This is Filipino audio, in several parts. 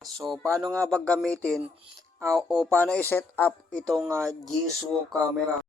So, paano nga ba gamitin o paano i-set up itong Jisoo camera?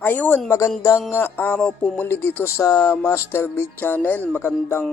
Ayun, magandang araw po muli dito sa Master Beat Channel. Magandang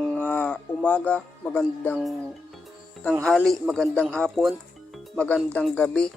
umaga, magandang tanghali, magandang hapon, magandang gabi.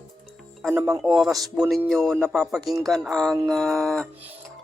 Anumang oras po ninyo napapakinggan ang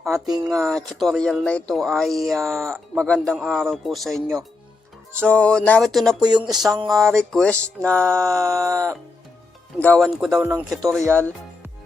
ating tutorial na ito ay magandang araw po sa inyo. So, narito na po yung isang request na gawan ko daw ng tutorial.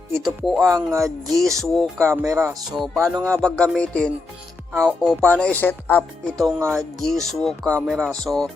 Ito po ang Jisoo camera. So, paano nga ba gamitin o paano i-set up itong Jisoo camera? So,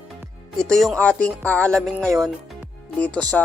ito yung ating aalamin ngayon dito sa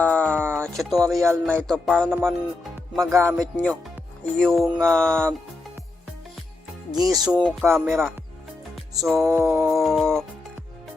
tutorial na ito para naman magamit nyo yung Jisoo camera. So,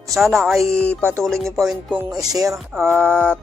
sana ay patuloy nyo pa rin pong i-share at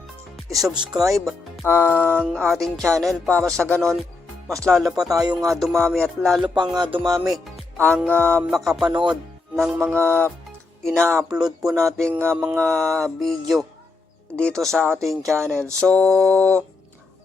i-subscribe ang ating channel para sa ganon mas lalo pa tayong dumami at lalo pang dumami ang makapanood ng mga ina-upload po nating mga video dito sa ating channel. So,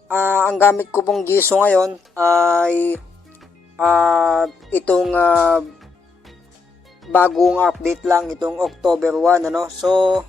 ang gamit ko pong Jisoo ngayon ay itong bagong update lang, itong October 1, ano. So,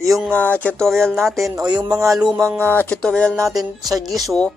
yung tutorial natin o yung mga lumang tutorial natin sa Jisoo,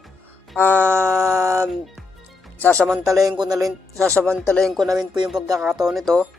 sasamantalahin ko na rin po yung pagkakataon nito.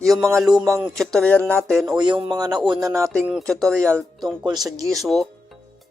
Yung mga lumang tutorial natin o yung mga nauna nating tutorial tungkol sa Jisoo,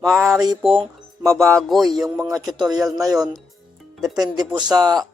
maaari pong mabago yung mga tutorial na yon. Depende po sa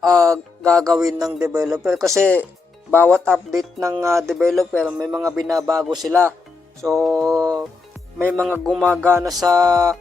gagawin ng developer kasi bawat update ng developer may mga binabago sila. So, may mga gumagana sa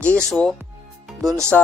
Jisoo dun sa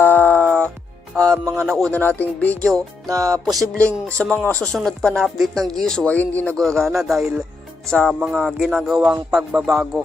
mga nauna nating video na posibleng sa mga susunod pa na update ng Jisoo ay hindi nagagana dahil sa mga ginagawang pagbabago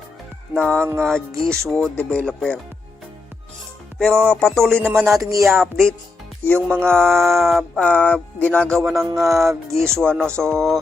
ng Jisoo developer. Pero patuloy naman natin i-update yung mga ginagawa ng Jisoo, ano. So,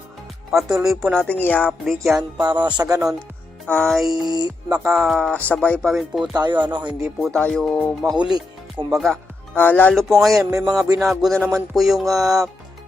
patuloy po natin i-update yan para sa ganon ay makasabay pa rin po tayo, ano, hindi po tayo mahuli kumbaga. Lalo po ngayon may mga binago na naman po yung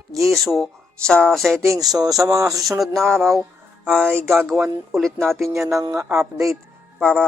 Jisoo sa settings. So sa mga susunod na araw ay gagawan ulit natin yan ng update para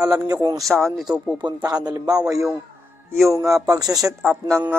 alam nyo kung saan ito pupuntahan. Halimbawa yung pagse-set up ng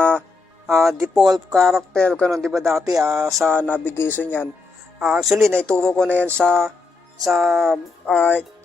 default character, ganun, di ba dati sa navigation yan. Actually naituro ko na yan sa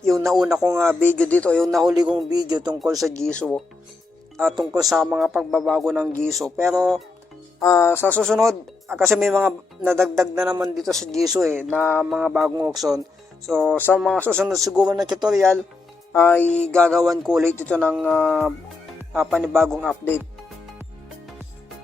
yung nauna kong video dito, yung nahuli kong video tungkol sa Jisoo, tungkol sa mga pagbabago ng Jisoo. Pero sa susunod, kasi may mga nadagdag na naman dito sa Jisoo na mga bagong option. So sa mga susunod siguro na tutorial ay gagawan ko ulit ito ng panibagong update.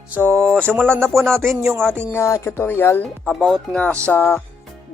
So, simulan na po natin yung ating tutorial about nga sa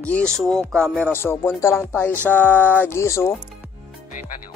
Jisoo camera. So, punta lang tayo sa Jisoo. Main menu.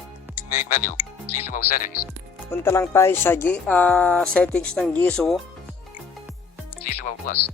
Jisoo settings. Punta lang tayo sa settings ng Jisoo. Jisoo Plus.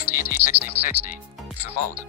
TT1660. Default.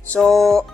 So,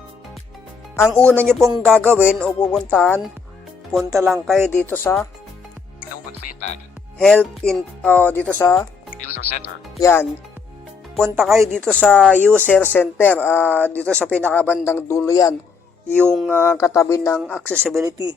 ang una nyo pong gagawin o pupuntahan, punta lang kayo dito sa Open feedback. help dito sa User center. yan. Punta kayo dito sa user center, dito sa pinakabandang dulo yan, yung katabi ng accessibility.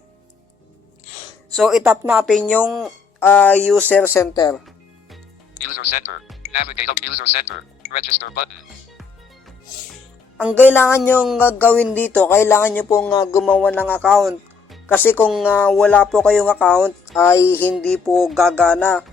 So itap natin yung user center. User center. Navigate up user center. Register button. Ang kailangan nyo gawin dito, kailangan nyo pong gumawa ng account. Kasi kung wala po kayong account ay hindi po gagana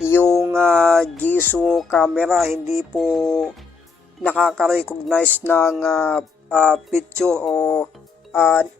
yung Jisoo camera, hindi po nakaka-recognize ng picture o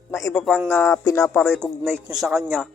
na iba pang pinapa-recognize nyo sa kanya.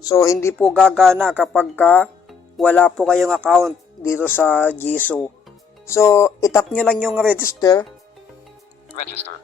So hindi po gagana kapag wala po kayong account dito sa Jisoo. So itap nyo lang yung register. Register.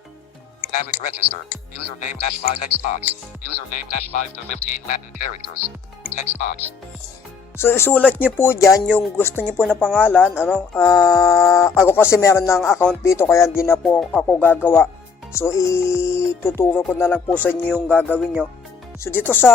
Navig register. Username -5 text box. Username -5 to 15 Latin characters. Text box. So, isulat nyo po dyan yung gusto nyo po na pangalan. Ako kasi meron ng account dito kaya hindi na po ako gagawa. So, ituturo ko na lang po sa inyo yung gagawin nyo. So, dito sa,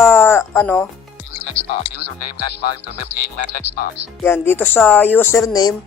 Text box. Username -5 to 15 Latin text box. yan, dito sa username,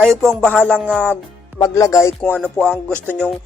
kayo po ang bahalang maglagay kung ano po ang gusto nyong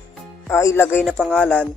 ilagay na pangalan.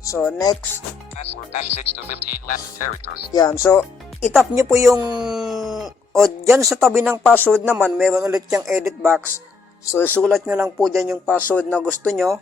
So, next. Password -6 to 15 Latin characters. Yan. So, itap nyo po yung dyan sa tabi ng password naman, meron ulit yung edit box. So, isulat nyo lang po dyan yung password na gusto nyo.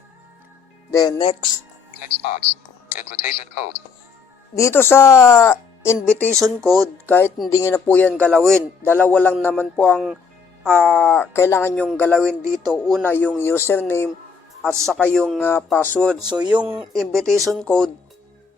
Then, next. Text box. Invitation code. Dito sa invitation code, kahit hindi nyo na po yan galawin, dalawa lang naman po ang kailangan yung galawin dito. Una, yung username at saka yung password. So, yung invitation code,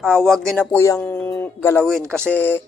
wag nyo na po yung galawin kasi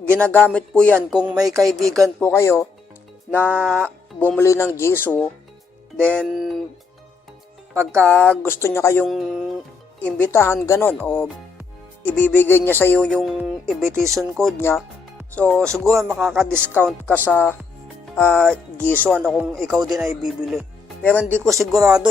ginagamit po yan kung may kaibigan po kayo na bumili ng Jisoo, then pagka gusto niya kayong imbitahan ganon o ibibigay niya sa iyo yung invitation code niya, so siguro makaka-discount ka sa Jisoo kung ikaw din ay bibili. Pero hindi ko sigurado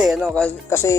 kasi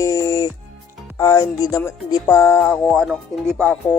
hindi pa ako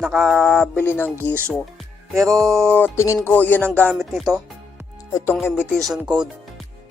nakabili ng Jisoo. Pero tingin ko 'yun ang gamit nito, itong invitation code.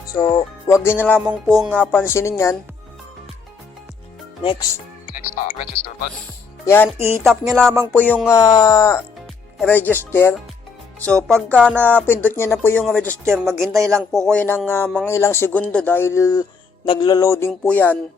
So, wag din na lamang pong pansinin 'yan. Next. Text box. Register button. Yan, i-tap nyo lamang po yung register. So, pagka napindot nyo na po yung register, maghintay lang po kayo ng mga ilang segundo dahil naglo-loading po yan.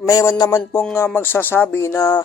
Mayroon naman pong magsasabi na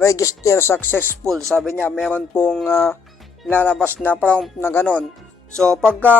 register successful. Sabi niya, mayroon pong lalabas na prompt na ganon. So, pagka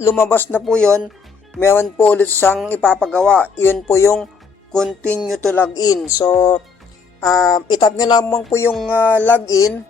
lumabas na po yun, meron po ulit siyang ipapagawa. Yun po yung continue to login. So, itap nyo lamang po yung login.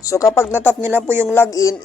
So, kapag natap nyo lang po yung login,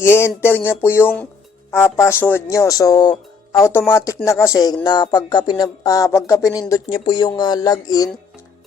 i-enter nyo po yung password nyo. So, automatic na kasi na pagka pinindot nyo po yung login,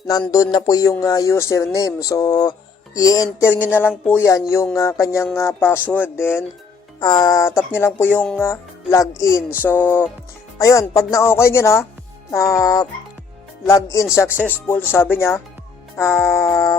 nandun na po yung username. So, i-enter nyo na lang po yan yung kanyang password. Then, tap nyo lang po yung login. So, ayun, pag na-okay nyo na, login successful, sabi niya,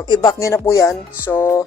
i-back nyo na po yan. So,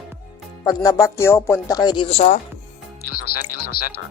pag na-back nyo, punta kayo dito sa User center.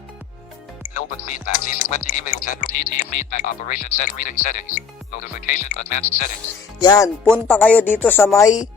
Help and feedback. G20 email chat. PDF feedback. Operation set. Reading settings. Notification advanced settings. yan, punta kayo dito sa may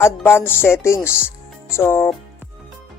advanced settings. So,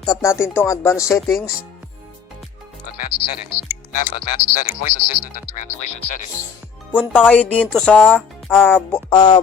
tap natin tong advanced settings. Advanced settings. Advanced settings. Voice assistant and translation settings. Punta kayo dito sa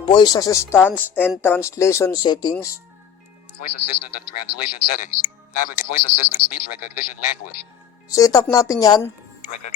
voice assistance and translation settings. Voice assistant and translation settings. Navigate voice assistant speech recognition language. So, itap natin yan.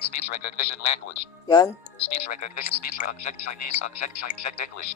Speech recognition language. Yan. Speech recognition. Speech uncheck Chinese. Uncheck English.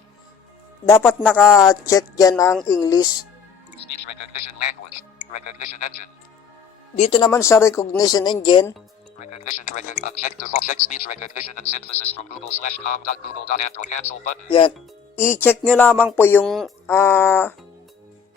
Dapat naka-check dyan ang English. Speech recognition language. Recognition engine. Dito naman sa recognition engine, Uncheck default. Check speech recognition and synthesis from google.com.google.android cancel button. yan. I-check nyo lamang po yung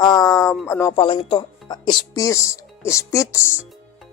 ano pala nito? Speech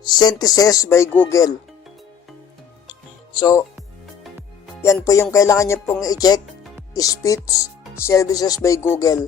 synthesis by Google. So, yan po yung kailangan nyo pong i-check. Speech services by Google.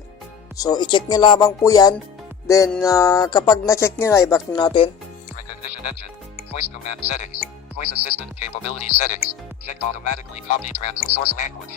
So, i-check nyo lamang po yan. Then, kapag na-check nyo na, i-back natin. Recognition engine. Voice command settings. Voice assistant capability settings. Check automatically copy source language.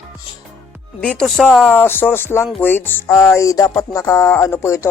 Dito sa source language ay dapat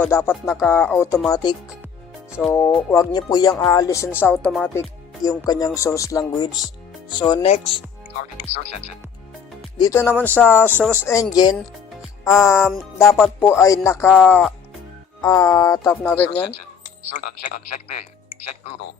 dapat naka-automatic. So, wag niyo po yung aalisin sa automatic yung kanyang source language. So, next. Target search engine. Dito naman sa source engine, dapat po ay tap natin yan. Uncheck Bing. Check Google.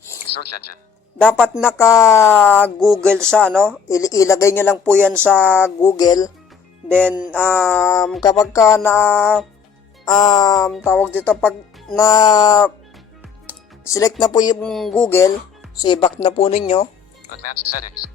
Search engine. Dapat naka-Google sa ilagay nyo lang po yan sa Google. Then, kapag ka tawag dito, pag select na po yung Google. So, i-back na po ninyo. Advanced settings.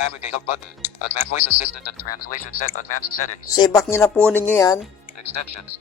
Navigate up button. Advanced voice assistant and translation set. Advanced settings. So, i-back nyo na po ninyo yan. Extensions.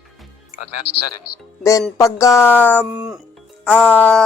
Advanced settings. Then, pag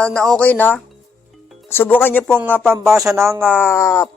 na okay na, subukan nyo pong pambasa ng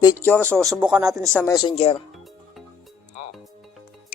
picture. So, subukan natin sa Messenger. Oh.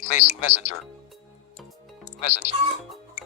Face Messenger. Message.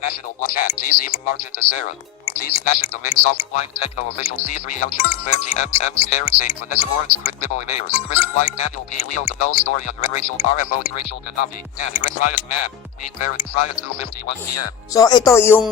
National Block Chat. GC from Margin to Sarah. G's National Domain Soft Blind Techno Official C3 Elgin Fair GM's Karen Saint Vanessa Lawrence Crit Bibo Mayors Chris White Daniel P. Leo The Null Story and Rachel RFO Rachel Ganavi Danny Red Riot Man Meet Parent Friday 2:51 p.m. So, ito yung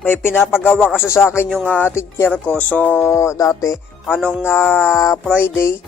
may pinapagawa kasi sa akin yung teacher ko. So, dati, Friday,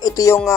ito yung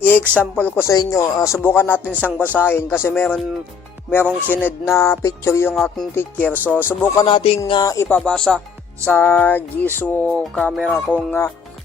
i-example ko sa inyo. Subukan natin siyang basahin kasi merong sined na picture yung aking teacher. So, subukan nating ipabasa sa Jisoo camera kung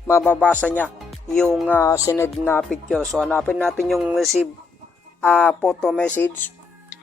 mababasa niya yung sined na picture. So, hanapin natin yung receive photo message.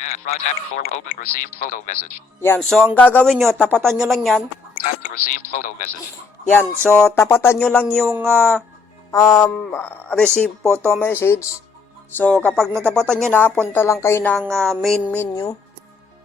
Right tap for open received photo message. Yan. So, ang gagawin nyo, tapatan nyo lang yan. Tap the received photo message. Yan. So, tapatan nyo lang yung receive photo message. So, kapag natapatan nyo na, punta lang kayo ng main menu.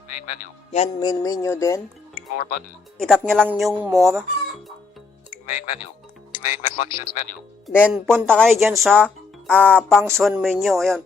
Main menu. Yan, main menu din. More button. Itap nyo lang yung more. Main menu. Main functions menu. Then, punta kayo dyan sa function menu. Ayun.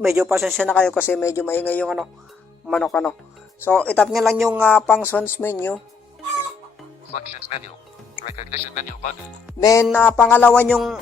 Medyo pasensya na kayo kasi medyo maingay yung manok. So, itap nyo lang yung functions menu. Functions menu. Recognition menu button. Then, pangalawa yung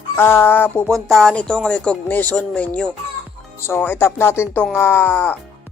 pupuntahan itong recognition menu. So, itap natin itong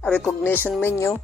recognition menu.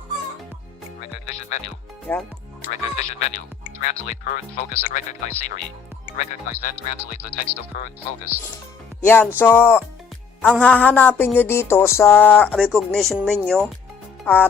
Recognition menu. Yan. Recognition menu. Translate current focus and recognize scenery. Recognize then translate the text of current focus. Yan. So, ang hahanapin nyo dito sa recognition menu,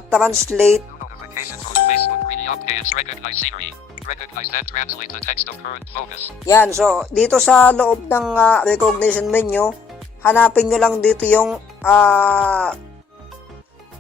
translate. Notification from Facebook. Reading updates. Recognize scenery. Recognize then translate the text of current focus. Yan. So, dito sa loob ng recognition menu, hanapin nyo lang dito yung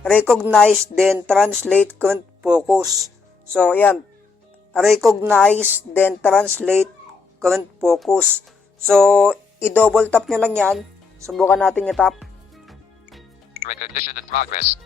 recognize then translate current focus. So, yan. Recognize then translate current focus. So, i-double tap nyo lang yan. Subukan natin i-tap. Recognition in progress.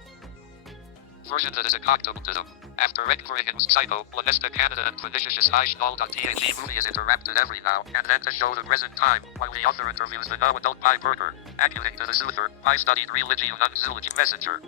Version that is a cocktail to them. After recording Psycho, Planesta Canada and Pernicious High.TAG movie is interrupted every now and then to show the present time, while the author interviews the now adult Pi Burger. According to the Soother, I studied religion and zoology messenger.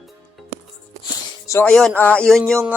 So, ayun, yun yung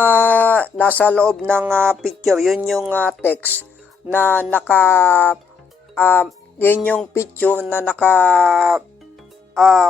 nasa loob ng picture. Yun yung text na yun yung picture na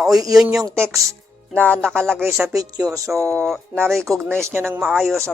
o yun yung text na nakalagay sa picture. So, na-recognize niya ng maayos,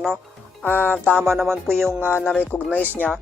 tama naman po yung na-recognize niya.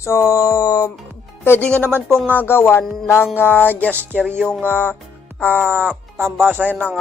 So, pwede nga naman pong gawan ng gesture yung pambasa ng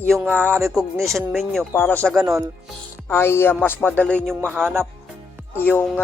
yung recognition menu para sa ganon ay mas madali yung mahanap yung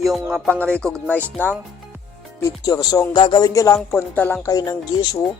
yung pang-recognize ng picture. So, ang gagawin nyo lang, punta lang kayo ng Jisoo.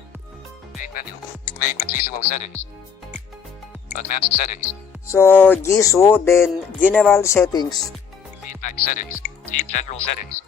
Main menu. Main Jisoo settings. Advanced settings. So, Jisoo, then General Settings. Feedback settings. General settings.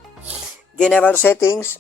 General Settings.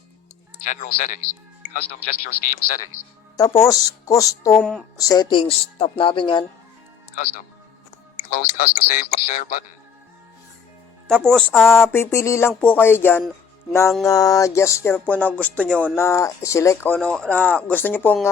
General settings. Custom gesture scheme settings. Tapos, Custom Settings. Tap natin yan. Custom. Close custom save share button. Tapos, pipili lang po kayo dyan ng gesture po na gusto nyo na select o na gusto nyo pong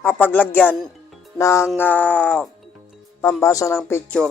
paglagyan ng pambasa ng picture,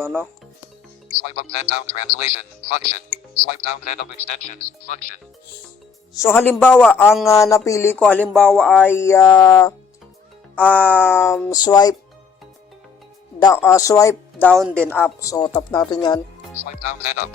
Swipe up then down translation function. Swipe down then up extensions function. So, halimbawa, ang napili ko ay swipe down then up. So, tap natin yan. Swipe down then up.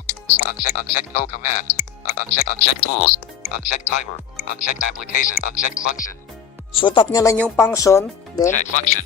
Uncheck no command. Uncheck tools. Uncheck timer. Uncheck application. Uncheck function. So, tap nyo lang yung function. Then, Check function.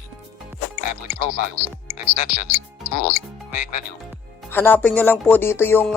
Applic profiles. Extensions. Tools. Main menu. hanapin nyo lang po dito yung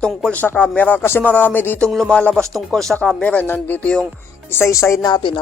tungkol sa camera. Kasi marami ditong lumalabas tungkol sa camera. Nandito yung isa-isay natin,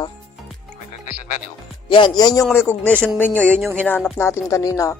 Recognition menu. Yan yung recognition menu, yun yung hinanap natin kanina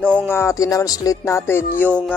noong tinranslate natin yung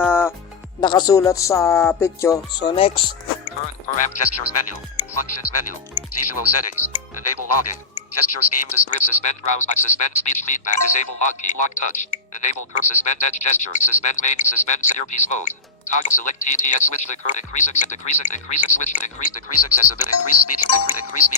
nakasulat sa picture. So next, Current param gestures menu. Functions menu. Visual settings. Enable logging. Gesture scheme to script suspend browse by suspend speech feedback. Disable hotkey lock touch. Enable curve suspend edge gesture. Suspend main suspend earpiece mode. Toggle select TTS switch the curve increase switch decrease accessibility increase speech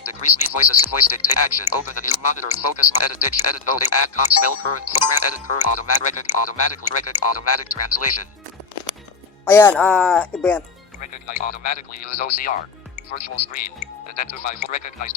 decrease speed voice dictate action open a new monitor focus edit ditch edit node add con spell current edit current automatic translation ayan, iba yan. recognize automatically use OCR virtual screen identify recognize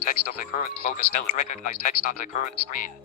text of the current focused element recognize text on the current screen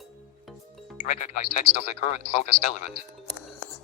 recognize text of the current focused element.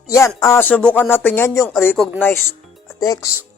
Yan, subukan natin yan yung recognize text.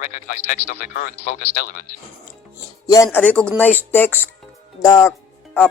Recognize text of the current focused element. Yan, recognize text the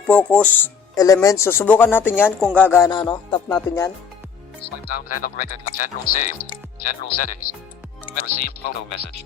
focus element. So, subukan natin yan kung gagana, no? Tap natin yan. Swipe down then up recognize general saved. General settings. Received photo message.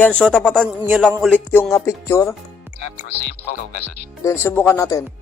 Yan, so tapatan nyo lang ulit yung picture. Tap received photo message. Then, subukan natin.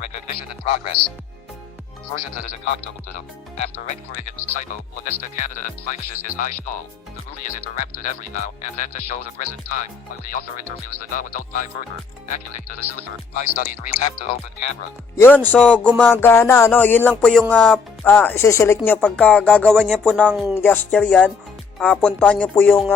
Recognition in progress. Version that is acceptable to them. After entering its Psycho, Lanista Canada and finishes his high stall. The movie is interrupted every now and then to show the present time, while the author interviews the now adult Pi Burger. Accurate to the soother. I studied real tap to open camera. Yun, so gumagana, no? Yun lang po yung isi-select nyo. Pagka gagawa nyo po ng gesture yan, puntahan nyo po yung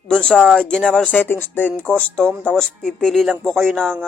dun sa general settings din custom, tapos pipili lang po kayo ng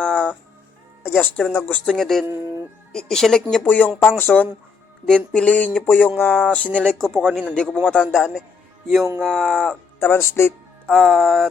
gesture na gusto nyo din. I-select nyo po yung function, then piliin nyo po yung sinelect ko po kanina, hindi ko po matandaan yung translate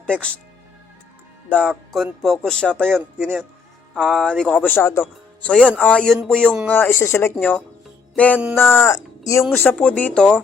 text the current focus yata yun hindi ko kabisado. So yun, yun po yung isi-select nyo. Then yung isa po dito,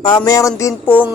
meron din pong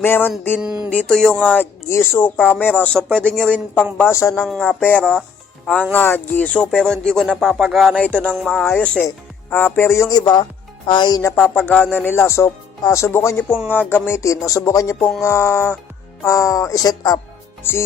meron din dito yung Jisoo camera. So pwede nyo rin pangbasa ng pera ang Jisoo, pero hindi ko napapagana ito ng maayos pero yung iba ay napapagana nila. So subukan nyo pong gamitin o subukan nyo pong i-set up si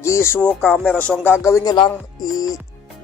Jisoo camera. So ang gagawin nyo lang,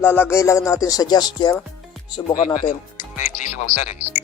ilalagay lang natin sa gesture. Subukan natin. Main visual settings.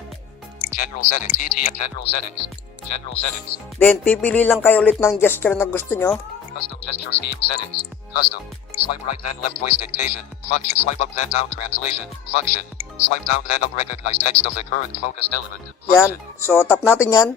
General settings. General settings. General settings. Then pipili lang kayo ulit ng gesture na gusto nyo. Custom gesture scheme settings. Custom. Swipe right then left voice dictation. Function. Swipe up then down translation. Function. Swipe down then up recognize text of the current focused element. Yan. Function. So tap natin yan.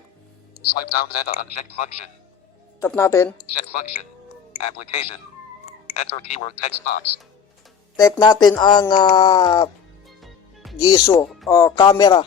Swipe down then uncheck function. Tap natin. Check function. Application. Enter keyword text box. Type natin ang Jisoo o camera.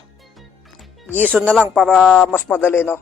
Jisoo na lang para mas madali, no?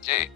J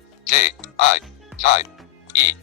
E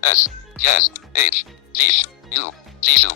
S H U Jisoo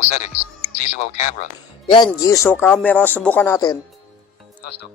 settings. Jisoo camera. Yan, Jisoo camera. Subukan natin. Custom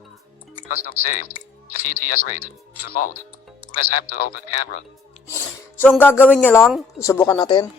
saved. TTS rate. Default. Press app to open camera. So, ang gagawin nyo lang, subukan natin.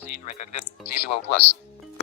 Scene recognition. Jisoo plus.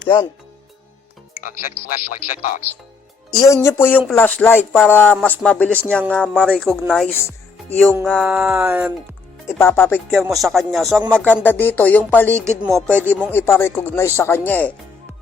Yan. Unchecked flashlight checkbox. Iyon nyo po yung flashlight para mas mabilis niyang ma-recognize yung ipapapicture mo sa kanya. So, ang maganda dito, yung paligid mo, pwede mong ipa-recognize sa kanya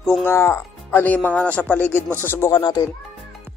kung ano yung mga nasa paligid mo. Susubukan natin.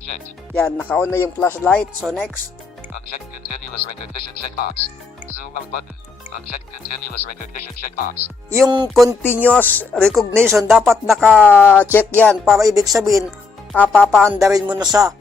Checked. Yan, naka-on na yung flashlight. So, next. Unchecked continuous recognition checkbox. Zoom out button. Unchecked continuous recognition checkbox. Yung continuous recognition, dapat naka-check yan para ibig sabihin, papaandarin mo na siya,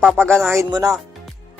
papaganahin mo na.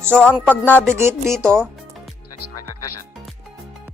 So, ang pag-navigate dito, Text recognition.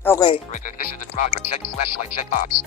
okay. Recognition in progress. Check flashlight checkbox.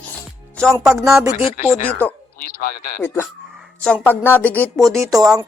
So, ang pag-navigate po dito, Please try again. wait lang. So, ang pag-navigate po dito, ang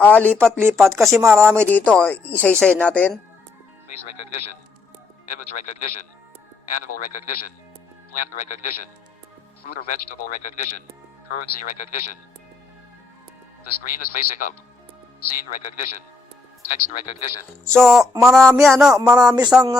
lipat-lipat, kasi marami dito, isa-isayin natin. Face recognition. Image recognition. Animal recognition. Plant recognition. Fruit or vegetable recognition. Currency recognition. The screen is facing up. Scene recognition. Text recognition. So, marami sang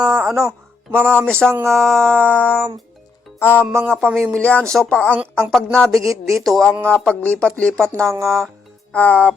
mga pamimilian. So, ang pag-navigate dito, ang paglipat-lipat ng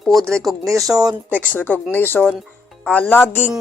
food recognition, text recognition, laging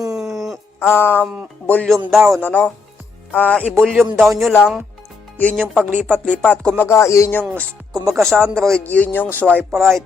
volume down, ano? I-volume down nyo lang, yun yung paglipat-lipat. Kumbaga sa Android, yun yung swipe right.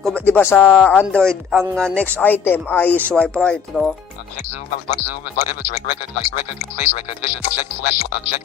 Di ba sa Android, ang next item ay swipe right, no? Uncheck zoom out, but zoom and but image recognize face recognition, check flash, uncheck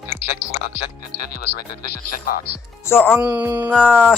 continuous recognition, checkbox. So, ang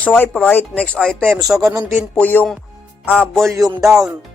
swipe right, next item. So, ganun din po yung volume down.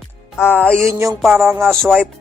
Yun yung parang swipe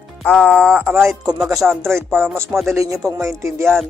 right, kumbaga sa Android, para mas madali nyo pong maintindihan.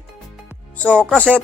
So, kasi,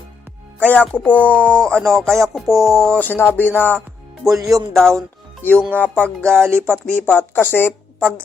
kaya ko po sinabi na volume down, yung paglipat-lipat, kasi pag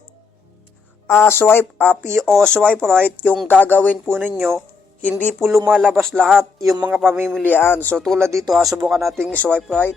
swipe up o swipe right, yung gagawin po ninyo, hindi po lumalabas lahat yung mga pamimilian. So tulad dito, subukan nating swipe right.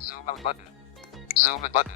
Zoom out button. Zoom in button.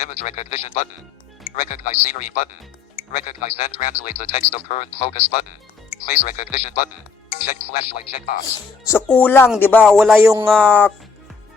Image recognition button. Recognize scenery button. Recognize and translate the text of current focus button. Face recognition button. Check flashlight checkbox. So kulang, di ba? Wala yung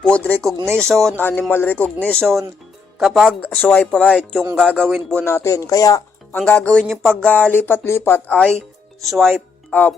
food recognition, animal recognition kapag swipe right yung gagawin po natin. Kaya ang gagawin yung paglipat-lipat ay swipe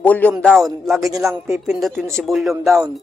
volume down. Lagi nyo lang pipindutin si volume down.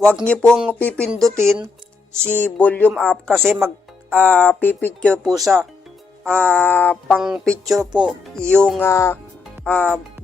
Huwag nyo pong pipindutin si volume up kasi pipicture po sa pang picture po yung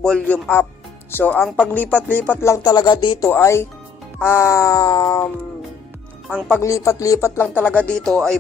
volume up. So ang paglipat-lipat lang talaga dito ay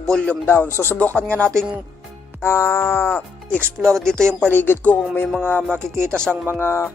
volume down. So subukan nga nating explore dito yung paligid ko kung may mga makikita sang mga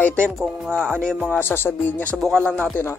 item, kung ano yung mga sasabihin niya. Subukan lang natin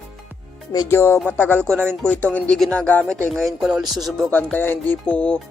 Medyo matagal ko na rin po itong hindi ginagamit ngayon ko lang ulit susubukan, kaya hindi po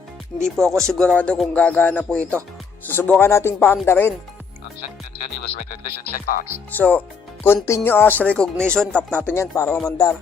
ako sigurado kung gagana po ito. Susubukan nating paandarin. Continuous recognition checkbox. So continue as recognition, tap natin yan para umandar.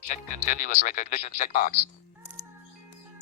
Check continuous recognition checkbox.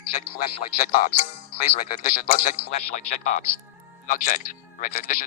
Check flashlight checkbox. Face recognition but check flashlight checkbox. Not checked. Recognition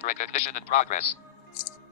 in progress.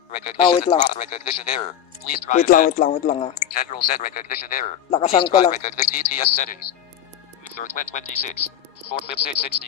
Recognition error. Please try Wait lang. General set recognition error. Lakasan ko lang. Recognition ETS settings. 26. 456 60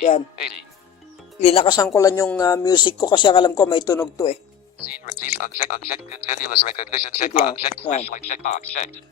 73 Yan. 80. Linakasan ko lang yung music ko kasi alam ko may tunog to Uncheck continuous recognition checkbox. Uncheck flashlight checkbox. Checked.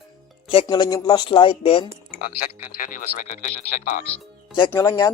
Check nyo lang yung flashlight, then Uncheck continuous recognition checkbox. check nyo lang yan.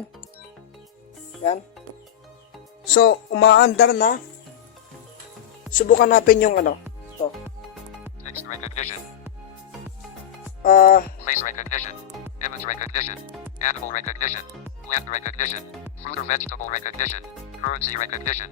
Yan. So, umaandar na. Subukan natin yung ito. Text recognition. Face recognition. Image recognition. Animal recognition. Plant recognition. Fruit or vegetable recognition. Currency recognition.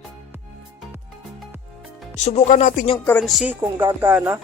Subukan natin yung currency kung gagana.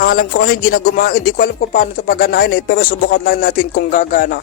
Alam ko kasi hindi ko alam kung paano ito paganahin pero subukan lang natin kung gagana.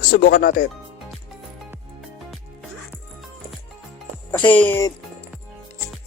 Subukan natin. Kasi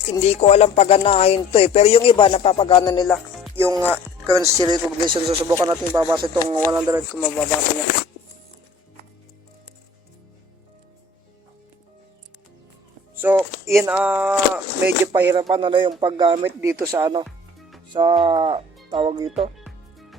hindi ko alam paganahin to pero yung iba napapagana nila yung currency recognition. So subukan natin babasa itong 100 kung mababasa niya. So, medyo pahirapan yung paggamit dito sa sa tawag dito,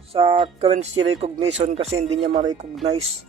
sa currency recognition kasi hindi niya ma-recognize.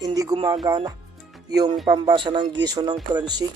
Hindi gumagana yung pambasa ng giso ng currency.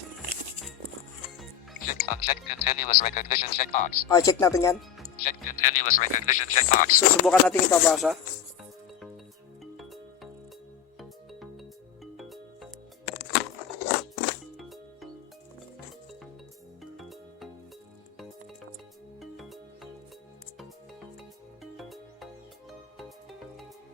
Check continuous recognition checkbox. Check natin yan. Check continuous recognition checkbox. Susubukan natin ipabasa.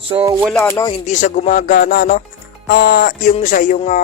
So wala hindi siya gumagana yung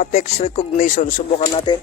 text recognition. Subukan natin.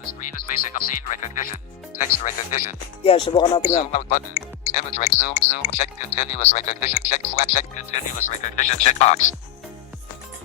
The screen is facing a scene recognition. Text recognition. Yan, subukan natin yan. Zoom out button. Image rec zoom check continuous recognition check continuous recognition checkbox.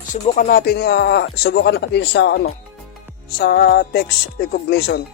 Subukan natin sa sa text recognition.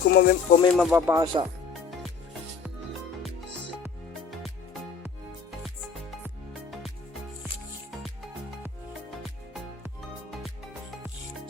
Kung may mababasa.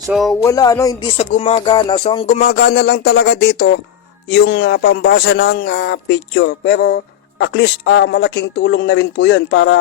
So wala hindi sa gumagana. So ang gumagana lang talaga dito yung pambasa ng picture. Pero at least malaking tulong na rin po yun para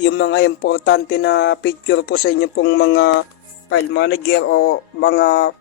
yung mga importante na picture po sa inyo pong mga file manager o mga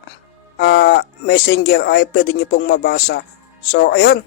messenger ay pwede nyo pong mabasa. So ayun.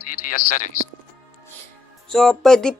TTS settings. So pwede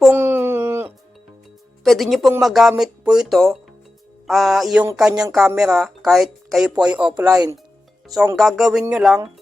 nyo pong magamit po ito yung kanyang camera kahit kayo po ay offline. So ang gagawin nyo lang,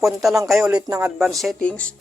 punta lang kayo ulit ng advanced settings.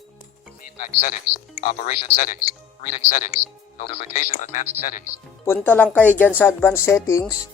Feedback settings. Operation settings. Reading settings. Notification advanced settings. Punta lang kayo dyan sa advanced settings.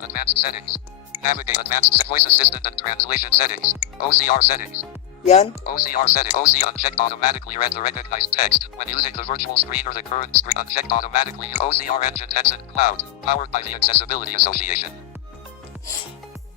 Advanced settings. Navigate advanced voice assistant and translation settings. OCR settings. Yan. OCR setting. OC unchecked automatically read the recognized text when using the virtual screen or the current screen. Unchecked automatically. OCR engine Tencent Cloud. Powered by the Accessibility Association.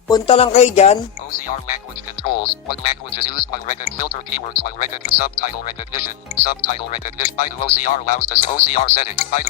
Punta lang kayo dyan. OCR language controls. What language is used while filter keywords while subtitle recognition. Subtitle recognition. By the OCR allows this OCR settings. By the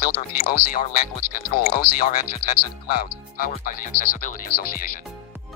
filter key. OCR language control. OCR engine Tencent Cloud. Powered by the Accessibility Association.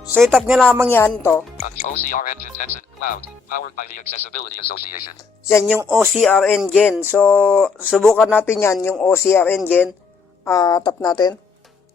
So itap nyo lamang yan to. OCR engine Tencent Cloud. Powered by the Accessibility Association. Yan yung OCR engine. So subukan natin yan, yung OCR engine. Tap natin.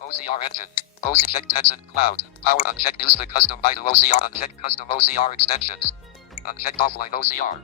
OCR engine. OC check Tencent Cloud. Power uncheck use the custom by the OCR. Uncheck custom OCR extensions. Unchecked offline OCR.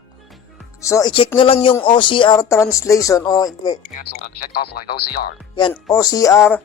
So i-check nyo lang yung OCR translation. Wait. Cancel unchecked offline OCR. Yan, OCR,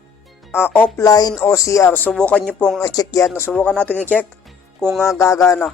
offline OCR. Subukan nyo pong i-check yan. Subukan natin i-check kung gagana.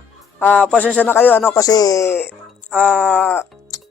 Pasensya na kayo kasi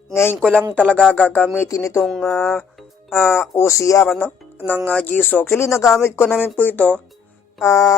ngayon ko lang talaga gagamitin itong OCR ng GSO. Actually, nagamit ko namin po ito.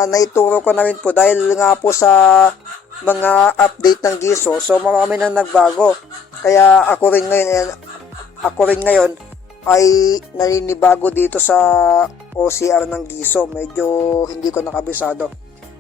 Naituro ko namin po dahil nga po sa mga update ng GSO. So, marami nang nagbago. Kaya ako rin ngayon ay naninibago dito sa OCR ng GSO. Medyo hindi ko nakabisado.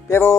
Pero,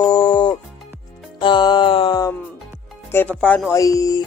kahit paano ay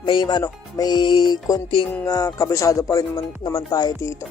may konting kabisado pa rin naman tayo dito.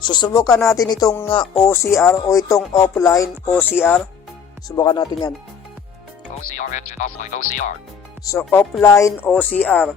Susubukan natin itong OCR o itong offline OCR. Subukan natin yan. OCR engine offline OCR. So, offline OCR.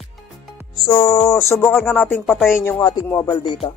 So, subukan nga natin patayin yung ating mobile data.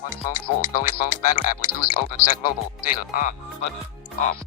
One phone full. No phone banner app with open set mobile. Data on. Button. Off.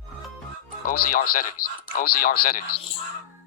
OCR settings. OCR settings.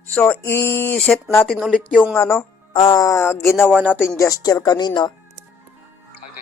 So, i-set natin ulit yung ginawa natin gesture kanina.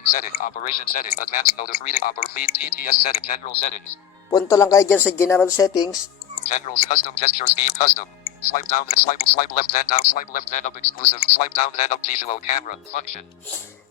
Setting, operation setting, advanced note of reading, feed TTS setting, general settings. Punta lang kayo dyan sa general settings. General custom gesture scheme custom. Swipe down, swipe left then down, swipe left then up exclusive, swipe down then up visual camera function.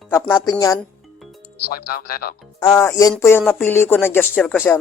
Tap natin yan. Swipe down then up. Yan po yung napili ko na gesture kasi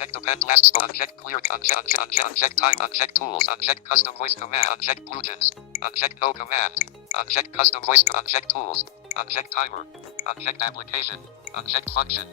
Uncheck the pen last spot, uncheck clear, uncheck time, uncheck tools, uncheck custom voice command, uncheck plugins, uncheck no command, uncheck custom voice, uncheck tools, uncheck timer, uncheck application, uncheck function.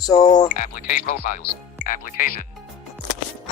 So, Application profiles, application.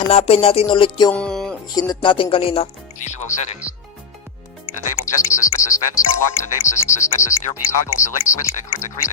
Hanapin natin ulit yung hinut natin kanina. Visual settings. Enable just suspense, lock the name suspense, earpiece toggle, select switch, decrease,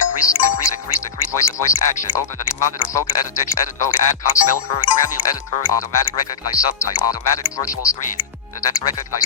voice action, open and monitor, focus, edit, ditch, edit, note, add, spell, current, granule, edit, current, automatic, recognize, subtitle, automatic, virtual screen, then recognize,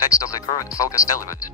text of the current focused element.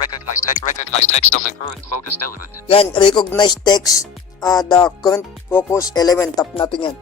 Recognize text of the current focused element. Yan, recognize text, the current focus element. Tap natin yan.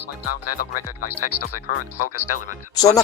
Swipe down then up recognize text of the current focused element. So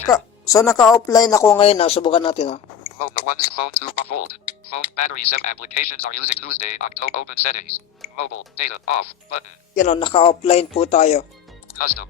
naka-offline ako ngayon Subukan natin Phone 2 volt. Phone battery 7 applications are using Tuesday, October open settings. Mobile data off button. Yan naka-offline po tayo. Custom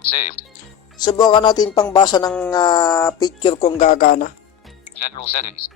saved. Subukan natin pangbasa ng picture kung gagana. General settings.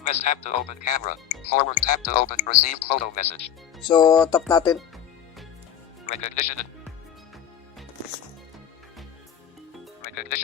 Press tab to open camera. Forward tab to open received photo message. So tap natin. Recognition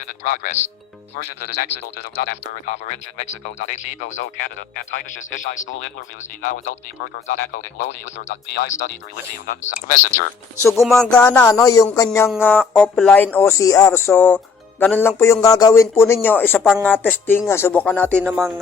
in progress. Version that is accidental to them after recover engine Mexico.ag goes O Canada and Heinisches Ishai School interviews the now adult B Perker.echo and Lodi Uther.pi studied religion messenger. So gumagana yung kanyang offline OCR. So ganun lang po yung gagawin po ninyo. Isa pang testing, subukan natin namang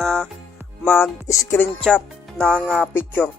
mag-screenshot ng picture.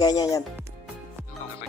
Yan.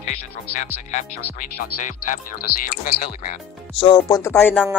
Notification from Samsung Capture Screenshot Save. Tap here to see your Telegram. So, punta tayo ng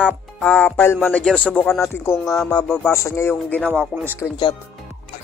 file manager. Subukan natin kung mababasa niya yung ginawa kong screenshot.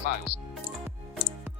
Files.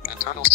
Internal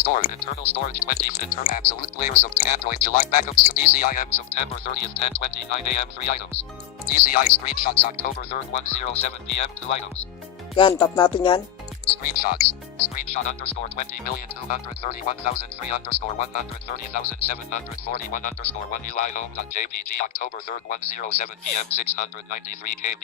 storage 20th absolute players of Android July backups DCIM September 30th 10:29 a.m. 3 items. DCI screenshots October 3rd 1:07 p.m. 2 items. Yan, tap natin yan. Screenshots. Screenshot underscore 20,231,003 underscore 130,741 underscore 1 UI home.jpg October 3rd 1:07 p.m. 693 KB.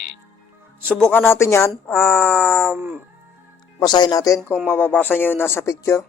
Subukan natin yan. Basahin natin kung mababasa niyo yung nasa picture.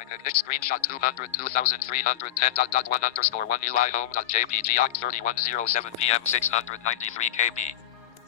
Recognition screenshot 202,310.1 underscore 1 UI home.jpg Oct 31:07 p.m. 693 KB.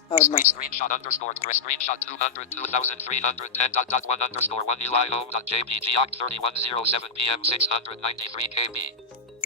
Screenshot underscore screenshot 202,310.1 underscore 1 UI home.jpg Oct 31:07 p.m. 693 KB.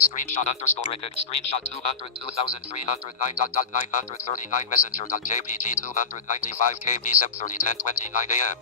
Screenshot underscore record screenshot 202,309.939 messenger.jpg 295 KB Sep 30:10:29 a.m.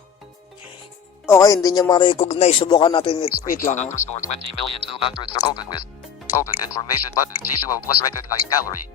Okay, hindi niya ma-recognize. Subukan natin. Wait Screenshot lang. underscore 20,200 open with open information button G2O plus recognize gallery.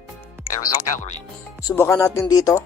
Arizona gallery. Subukan natin dito.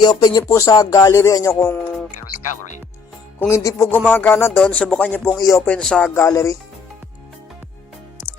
I-open niyo po sa gallery niyo Arizona gallery. kung hindi po gumagana doon, subukan niyo pong i-open sa gallery.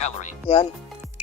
Gallery. Yan.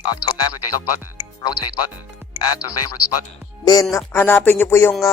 Octo navigate up button. Rotate button. Add to favorites button. Then, hanapin niyo po yung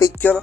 picture.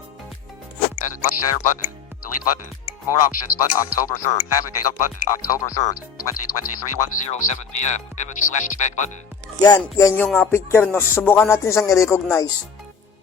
Edit button. Share button. Delete button. More options button. October 3rd. Navigate up button. October 3rd. 2023 1:07 p.m. Image slash spec button. Yan yung picture. No? Subukan natin siyang i-recognize.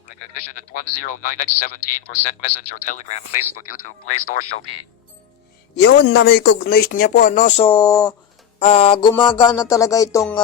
Recognition at 109x 17% Messenger, Telegram, Facebook, YouTube, Play Store, Shopee. Yun, na-recognize niya po. No? So, gumagana talaga itong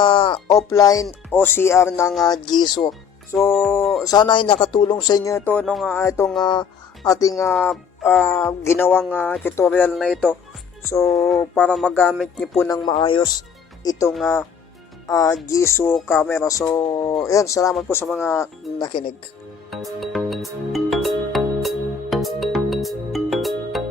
offline OCR ng Jisoo. So, sana ay nakatulong sa inyo ito itong ating ginawang tutorial na ito. So, para magamit niyo po ng maayos itong Jisoo camera. So, yun, salamat po sa mga nakinig.